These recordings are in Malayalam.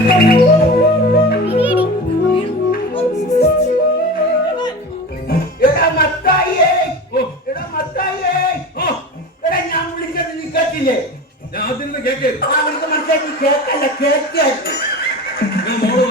മോള്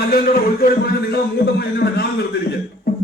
നല്ലതിനോട് ഒളിച്ചോടി പോയാൽ നിങ്ങളെ മൂത്തമ്മ എന്നോട് കാണാൻ നിർത്തിയിരിക്കുക.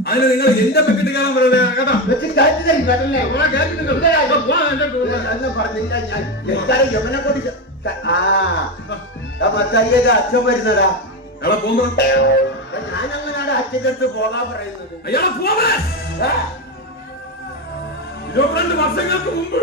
അതിന് നിങ്ങൾ എന്റെ പെക്കറ്റ് കാണാൻ പറയണേ കേട്ടോ. അച്ഛൻ വരുന്നടാ. അയാളെ പോകുമ്പോ ഞാനങ്ങനാണ് അച്ഛൻ്റെ അടുത്ത് പോകാൻ പറയുന്നത്. അയാളെ പോവേ. 22 വർഷങ്ങൾക്ക് മുമ്പ്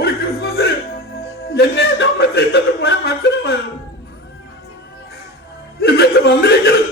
ഒരു ക്രിസ്മസിന് എന്നെ ഇട്ടിട്ട് പോയ മനുഷ്യന്മാരാണ് എന്നിട്ട് വന്നിരിക്കുന്നത്.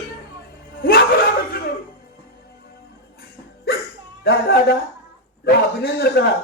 അഭിനയം നിർത്തടാ.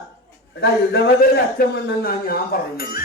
എടാ ഇടവകയിൽ അച്ഛൻ വന്നെന്നാണ് ഞാൻ പറയുന്നത്.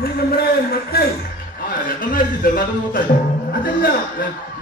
നീ നമ്മുടെ മത്തായി അതല്ല,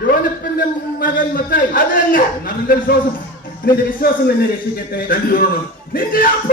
യോനപ്പന്റെ മകൻ മത്തായി. അതല്ല നിന്റെ വിശ്വാസം, നിന്റെ വിശ്വാസം നിന്നെ രക്ഷിക്കട്ടെ. നിന്റെ അപ്പ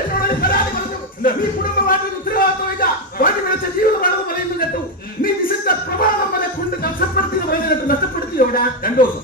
എന്നോട് പരാതി പറഞ്ഞു. നീ കുടുംബമായിട്ട് ഉത്തരവാദിത്വമില്ല, വാടി വിളിച്ച ജീവിതമാണെന്ന് പറയുന്നു കേട്ടു. നീ വിശുദ്ധ പ്രമാണം വരെ കൊണ്ട് നഷ്ടപ്പെടുത്തി പറയുന്നത് കേട്ടു. നഷ്ടപ്പെടുത്തിയോടാ 2 ദിവസം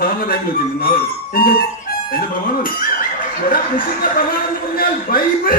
സാധാരണ ബാങ്കിൽ വെച്ചിരുന്നു. നാളെ എന്റെ പ്രമാണം വിശുദ്ധ പ്രമാണം എന്ന് പറഞ്ഞാൽ ബൈബിൾ.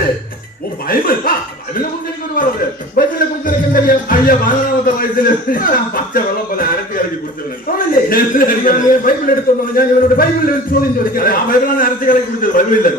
ബൈബിളിനെ കുറിച്ച് എനിക്ക് ഒരുപാട് അറിയാം. ബൈബിളിനെ കുറിച്ച് എനിക്ക് എന്തറിയാം? അയ്യ 14ാമത്തെ വയസ്സില് പച്ച വെള്ളം പോലെ അരട്ടി കളക്കി കുടിച്ചത്. ബൈബിൾ എടുത്തോളൂ. ഞാൻ ഇവരോട് ബൈബിളിൽ ഒരു ചോദ്യം ചോദിക്കാം. ആ ബൈബിളാണ് അരട്ടി കളക്കി കുടിച്ചത്. ബൈബിളില്ല.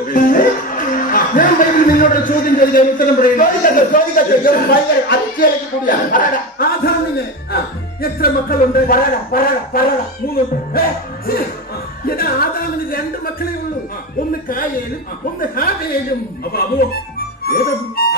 ഞാൻ ബൈബിളിൽ നിന്നോട് ചോദ്യം ചോദിക്കാൻ ഉത്തരം പറയുന്നു. ആദാമിന് എത്ര മക്കളുണ്ട്? 3. ആദാമിന് 2 മക്കളേ ഉള്ളൂ. ഒന്ന് കായേലും ഒന്ന് ഹാബേലും. അപ്പൊ അബു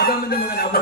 ആദാമിന്റെ മകൻ അബു.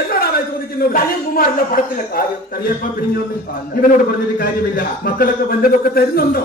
എന്നോടാണ് ചോദിക്കുന്നത്. കലികുമാറിന്റെ പടത്തിലെ കാര്യം കറിയപ്പ പിരിഞ്ഞൊന്നും ഇവനോട് പറഞ്ഞൊരു കാര്യമില്ല. മക്കളൊക്കെ വല്ലതൊക്കെ തരുന്നുണ്ടോ?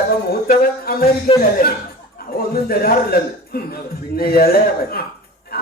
അപ്പൊ മൂത്തവൻ അമേരിക്കയിലല്ലേ, ഒന്നും തരാറില്ലെന്ന്. പിന്നെ ഇളയവൻ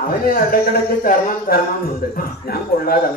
അവന് ഇടയ്ക്കിടയ്ക്ക് തരണമെന്നുണ്ട്. ഞാൻ കൊള്ളാതെ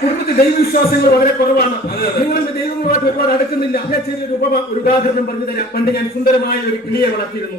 കുടുംബത്തിൽ ദൈവവിശ്വാസങ്ങൾ വളരെ കുറവാണ്. നിങ്ങളുടെ ദൈവങ്ങളുമായിട്ട് ഒരുപാട് അടുക്കുന്നില്ല. ഞാൻ ചെറിയൊരു ഉദാഹരണം പറഞ്ഞു തരാം. പണ്ട് ഞാൻ സുന്ദരമായ ഒരു കിളിയെ വളർത്തിയിരുന്നു.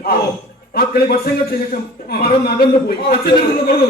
ആ കിളി വർഷങ്ങൾക്ക് ശേഷം പറന്നകന്നു പോയി.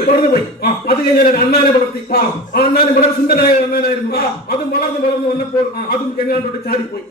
പറന്നുപോയി. അത് കഴിഞ്ഞാൽ അണ്ണാനെ വളർത്തി. ആ അണ്ണാന് വളരെ സുന്ദരനായ അണ്ണാനായിരുന്നു. അതും വളർന്നു വന്നപ്പോൾ അതും എങ്ങാണ്ടോട്ട് ചാടിപ്പോയി.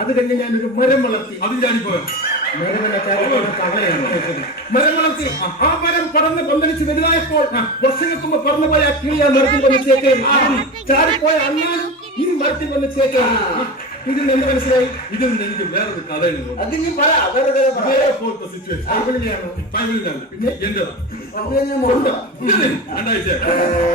അത് കഴിഞ്ഞ് ഞാൻ ഒരു മരം വളർത്തി. അതും ചാടിപ്പോയോ? മരം വളർത്തി. ആ മരം പടർന്ന് പന്തലിച്ച് വലുതായപ്പോൾ വർഷങ്ങൾക്ക് മുമ്പ് പറന്നുപോയ ആ കിളിയാ മരത്തിൽ വന്ന് ചേക്കേറി. ചാടിപ്പോയ അണ്ണാനും ഈ മരത്തിൽ വന്ന് ചേക്കേറി. ഇതിൽ എന്ത് മനസ്സിലായി? ഇതിൽ നിന്ന് എനിക്ക് വേറൊരു കഥയുണ്ട്.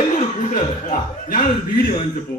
എന്തൊരു കൂട്ടുകാരൻ, ഞാനൊരു വീഡിയോ വാങ്ങിച്ചപ്പോ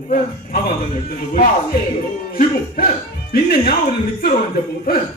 അവ അതന്നെ എടുത്തിട്ട് പോയി. ഷിബു. പിന്നെ ഞാൻ ഒരു മിക്സർ വാങ്ങിച്ചപ്പോ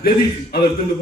രതീഷ് അതെടുത്തിട്ട്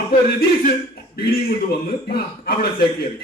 അപ്പൊ രതീഷ് പീടിയും കൊണ്ടുവന്ന് അവിടെ ചേക്കേറി.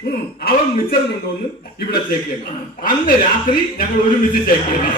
അവൻ മിക്സർ കൊണ്ടുവന്ന് ഇവിടെ ചേക്കേറി. അന്ന് രാത്രി ഞങ്ങൾ ഒരുമിച്ച് ചേക്കേറി.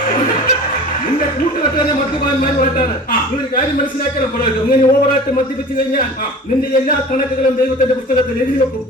നിന്റെ കൂട്ടുകെട്ടാനെ മദ്യപാന്മാരുമായിട്ടാണ്. ഒരു കാര്യം മനസ്സിലാക്കണം. പറയുന്നത് ഇങ്ങനെ ഓവറായിട്ട് മദ്യപിച്ചു കഴിഞ്ഞാൽ നിന്റെ എല്ലാ കണക്കുകളും ദൈവത്തിന്റെ പുസ്തകത്തിൽ എഴുതി വെക്കും.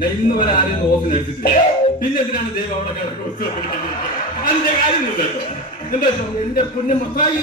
ഞാൻ ഇന്ന് വരെ ആരെയും ഓഫിന് എടുത്തിട്ടില്ല. പിന്നെ എന്തിനാണ് ദൈവം അവിടെ അതിന്റെ കാര്യം എന്റെ പുണ്യ മത്തായി,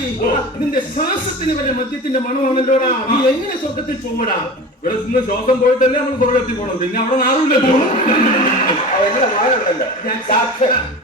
നിന്റെ ശ്വാസത്തിന് വരെ മദ്യത്തിന്റെ മണമാണല്ലോടാ. നീ എങ്ങനെ സ്വർഗത്തിൽ പോവടാ? ഇവിടെ നിന്ന് ശ്വാസം പോയിട്ടല്ലേ നമ്മൾ സ്വർഗത്തിൽ പോകണം. പിന്നെ അവിടെ ആരുമില്ലല്ലോ.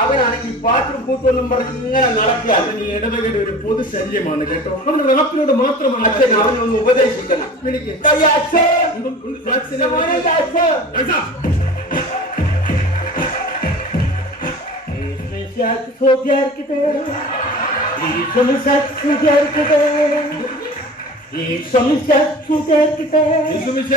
അവനാണെങ്കിൽ പാട്ടും കൂട്ടൊന്നും പറഞ്ഞ് ഇങ്ങനെ നടക്കുക. നീ ഇടവകയുടെ ഒരു പൊതു ശല്യമാണ് കേട്ടോ. അവന്റെ നടപ്പിനോട് മാത്രമാണ് അച്ഛൻ അവനൊന്ന് ഉപദേശിക്കണം.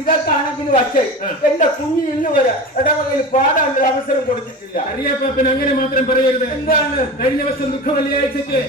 ഇതൊക്കെയാണെങ്കിൽ പക്ഷേ എന്റെ കുഞ്ഞിന് ഇന്ന് വരെ ഇടവകയിൽ പാടാൻ ഒരു അവസരം കൊടുത്തിട്ടില്ല. അറിയാപ്പാപ്പൻ അങ്ങനെ മാത്രം പറയരുത്. എന്താണ്? കഴിഞ്ഞ വർഷം ദുഃഖ വെള്ളിയാഴ്ചക്ക്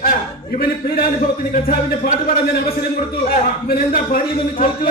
ഇവന് പീഡാനുഭവത്തിന് കഥാവിന്റെ പാട്ട് പാടാൻ ഞാൻ അവസരം കൊടുത്തു. ഇവൻ എന്താ പാടിയെന്ന് ചോദിച്ചു.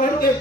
പാടിക്കേ.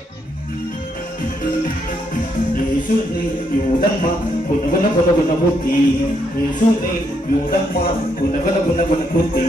യേശുവേ യൂദമ്മ കുനകുന കുനകുന ബുദ്ധി, യേശുവേ യൂദമ്മ കുനകുന കുനകുന ബുദ്ധി,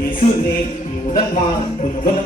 യേശുവിനെ യൂതന്മാർ കുന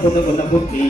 കുത്തി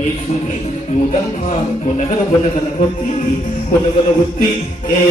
യേശുവിനെ യൂതന്മാർ കുന കുത്തി ഏ കുന കുത്തി കുത്തി ഏ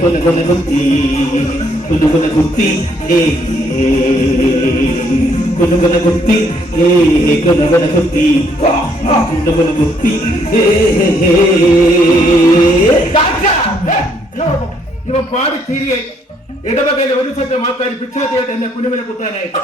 കുന കുത്തി ഏ കുന കുത്തി കുത്തി ഇവ പാടി തീരിയായി ഇടവകയിലെ ഒരു സംഘം ആൾക്കാർ ഭിക്ഷാചായിട്ട് എന്നെ കുനുവിനെ കുത്താനായിട്ട്.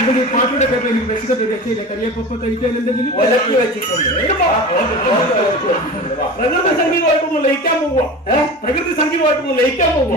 ഇവിടെ ഈ പാട്ടിയുടെ കേട്ടോ എനിക്ക് വിശദത്തെ രക്ഷയില്ല. കരിയപ്പൊപ്പ കഴിക്കാൻ എന്തെങ്കിലും പ്രകൃതി സംഗീതമായിട്ടൊന്ന് ലയിക്കാൻ പോവുക. പ്രകൃതി സംഗീതമായിട്ടൊന്ന് ലയിക്കാൻ പോവുക.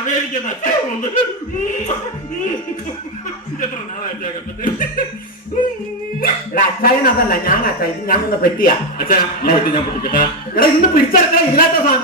അമേരിക്ക എത്ര നാളായിട്ടാ കണ്ടിട്ട്. അച്ചായൻ അതല്ല, ഞാൻ അച്ചായൻ, ഞാൻ ഒന്ന് പെട്ടിയാ. അച്ഛാ ഈ പെട്ടി ഞാൻ പൊട്ടിക്കട്ടെ. എടാ ഇന്ന് പിടിച്ചെടുക്കാൻ ഇതിനകത്ത സാധനം.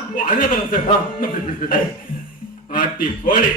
അടിപൊളി.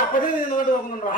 അപ്പത്തിന്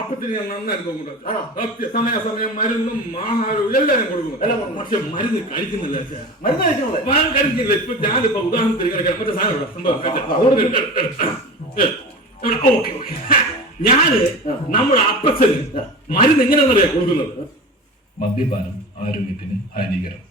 അപ്പത്തിന് ഞാൻ നന്നായി തോന്നുന്നുണ്ട്. സമയം മരുന്നും ആഹാരവും എല്ലാം കൊടുക്കുന്നു. പക്ഷെ മരുന്ന് കഴിക്കുന്നില്ല അച്ഛാ. മരുന്ന് കഴിക്കുന്നില്ല. ഇപ്പൊ ഞാനിപ്പോ ഉദാഹരണത്തിന് കഴിക്കാം. മറ്റേ സാധനം സംഭവം ഓക്കെ. ഞാന് നമ്മുടെ അപ്പച്ചന് മരുന്ന് എങ്ങനെയാണെന്നറിയാ കൊടുക്കുന്നത്. മദ്യപാനം ആരോഗ്യത്തിന് ഹാനികരം.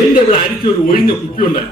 എന്റെ ഇവിടെ അരിച്ചൊരു ഒഴിഞ്ഞ കുപ്പി ഉണ്ടായി.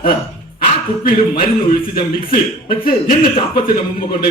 ആ കുപ്പിയിൽ മരുന്ന് ഒഴിച്ച് ഞാൻ മിക്സ് ചെയ്യും. എന്നിട്ട് അപ്പച്ചന്റെ മുമ്പ് കൊണ്ട്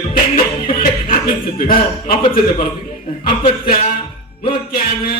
കാണിച്ചിട്ട് അപ്പച്ചനെ പറഞ്ഞു, അപ്പച്ച നോക്കിയാണ്.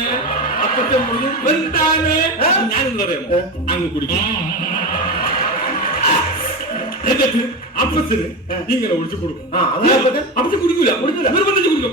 അപ്പച്ചൻ പറഞ്ഞു എന്താണ്. ഞാനെന്താ പറയാമോ, അങ്ങ് കുടിക്കും. എന്നിട്ട് അപ്പച്ചന് ഇങ്ങനെ ഒഴിച്ചു കൊടുക്കും. അപ്പച്ചൻ കുടിക്കൂല, നിർബന്ധിച്ച് കുടിക്കും.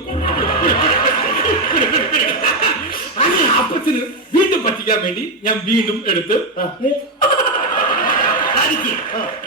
അപ്പച്ചന് വീണ്ടും പറ്റിക്കാൻ വേണ്ടി ഞാൻ വീണ്ടും എടുത്ത്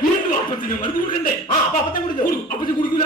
വീണ്ടും അപ്പച്ചന് മരുന്ന് കൊടുക്കണ്ടേ. അപ്പച്ചൻ കുടിക്കൂല.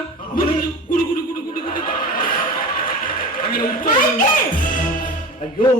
അങ്ങനെ അയ്യോ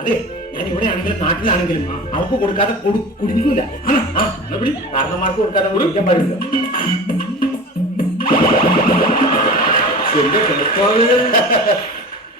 അതെ, ഞാൻ ഇവിടെ ആണെങ്കിലും നാട്ടിലാണെങ്കിലും അവർക്ക് കൊടുക്കാതെ കുടിക്കൂല. കാരണന്മാർക്ക് കൊടുക്കാതെ കുടിക്കാൻ പാടില്ല.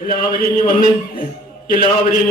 എല്ലാവരും ഇനി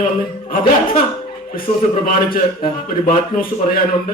വന്ന് അതെ അച്ഛാ, ക്രിസ്മസ് പ്രമാണിച്ച് ഒരു ബാഡ് ന്യൂസ് പറയാനുണ്ട്.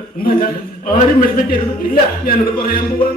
ആരും വിഷമിക്കരുത്. ഇല്ല, ഞാനത് പറയാൻ പോവാ.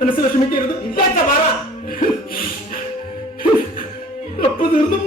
മനസ്സ് വിഷമിക്കരുത്. ഇല്ല അച്ഛാ, പറ. അപ്പൊ തീർന്നു.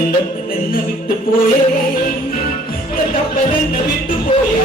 എന്നെ വിട്ടുപോയേ, എന്നെ വിട്ടുപോയേ,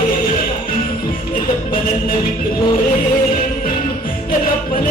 എന്നെ വിട്ടുപോയേ,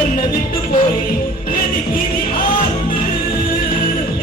എന്നെ വിട്ടുപോയി. എനിക്കിനി ആരുണ്ട്,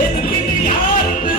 എനിക്കിനി ആരുണ്ട്,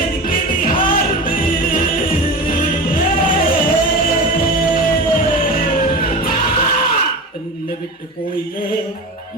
എനിക്കിനി ആരുണ്ട്. എന്നെ വിട്ടു പോയില്ലേ,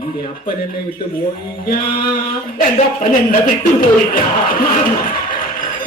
എന്റെ അപ്പൻ എന്നെ വിട്ടു പോയില്ല. എന്റെ അപ്പൻ എന്നെ വിട്ടുപോയില്ല.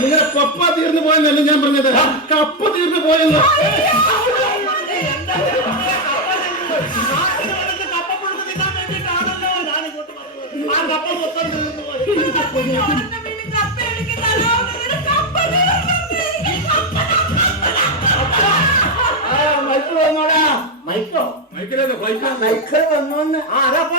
നിങ്ങളുടെ പപ്പ തീർന്നു പോയെന്നല്ല ഞാൻ പറഞ്ഞത്, കപ്പ തീർന്നു പോയെന്ന്.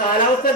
കാലാവസ്ഥ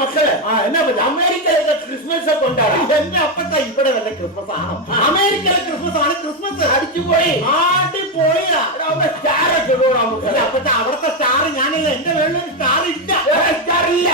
മക്കളെ എന്നാ അമേരിക്കയിലെ ക്രിസ്മസ് ഒക്കെ ഉണ്ടാകും. എന്റെ അപ്പത്തെ ഇവിടെ വല്ല ക്രിസ്മസ് ആണോ? അമേരിക്കയിലെ ക്രിസ്മസ് ആണ്. ക്രിസ്മസ് അടിച്ചുപോയി ആടിപ്പോയി. അവിടെ സ്റ്റാർ ഒക്കെ അപ്പത്തെ അവിടുത്തെ സ്റ്റാർ ഞാനില്ല. എന്റെ വേണ്ടൊരു സ്റ്റാർ ഇല്ല. സ്റ്റാർ ഇല്ല.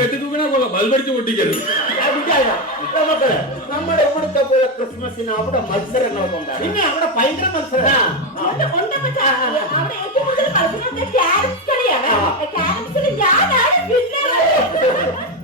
കെട്ടി തൂക്കണ പോലെ ബൾബടിച്ച് പൊട്ടിക്കരുത്. മക്കളെ നമ്മുടെ ഇവിടുത്തെ പോലെ ക്രിസ്മസിന് അവിടെ മത്സരങ്ങളൊക്കെ ഉണ്ടാകും. പിന്നെ അവിടെ ഭയങ്കര മത്സരം.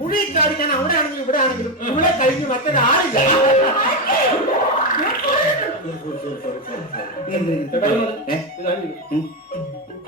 കുഴി ചാടിക്കാൻ അവിടെ ആണെങ്കിലും ഇവിടെ ആണെങ്കിലും ഇവിടെ കഴിഞ്ഞ് മറ്റൊരാളില്ല.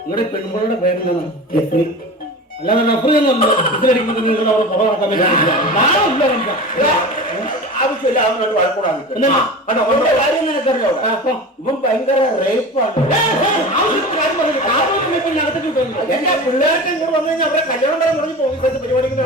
നിങ്ങളുടെ പെൺകുട്ടിയുടെ പേരിലാണ് അല്ലാതെ റഫറിയൊന്നും ഇതിലടിക്കുന്നത്. നിങ്ങൾ അവിടെ പുറം നടക്കാൻ ആവശ്യമില്ല അവനോട് വഴക്കൂടാ നിൽക്കുന്നത്. കേട്ടോ, അവന്റെ കാര്യം നിനക്കറിയോ? ഇവൻ ഭയങ്കര റേപ്പാണ്. എന്റെ പിള്ളേർക്ക് ഇങ്ങോട്ട് വന്നു കഴിഞ്ഞാൽ അവരെ കല്യാണം പറഞ്ഞ് പോലീസ് പരിപാടിക്ക്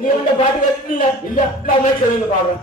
നീ അവന്റെ പാട്ട് കേട്ടിട്ടില്ല? ഇല്ല, അമ്മ ചെറിയ പാടാം.